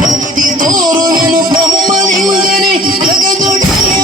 ಭಕ್ತಿ ತೋರುವೆನು ಬ್ರಹ್ಮಲಿಂಗನೇ ಜಗದೊಡೆಯ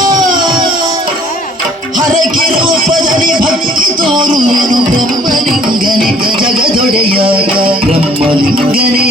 ಹರಕೆ ರೂಪದಲ್ಲಿ ಭಕ್ತಿ ತೋರುವೆನು ಬ್ರಹ್ಮಲಿಂಗನೇ ಜಗದೊಡೆಯ ಬ್ರಹ್ಮಲಿಂಗನೇ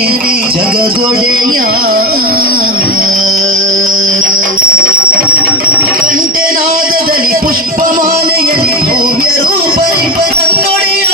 ಜಗದೊಡೆಯ ಕಂಠನಾದದಲ್ಲಿ ಪುಷ್ಪಮಾಲೆಯಲ್ಲಿ ಭವ್ಯ ರೂಪದಿ ನನ್ನೊಡೆಯ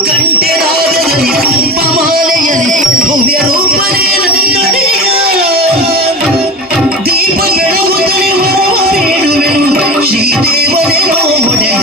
ಕಂಠನಾದದಲ್ಲಿ ಪುಷ್ಪಮಾಲೆಯಲ್ಲಿ ಭವ್ಯ ರೂಪದಿ ನನ್ನೊಡೆಯ ದೀಪ ಬೆಳಗುತ್ತಲೇ ಹೊರವ ಬೇಡುವೆನು ಶ್ರೀದೇವನೇ ಒಡೆಯ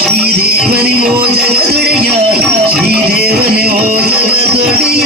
ಶ್ರೀದೇವನೇ ಓ ಜಗದೊಡೆಯ ಶ್ರೀದೇವನೇ ಓ ಜಗದೊಡೆಯ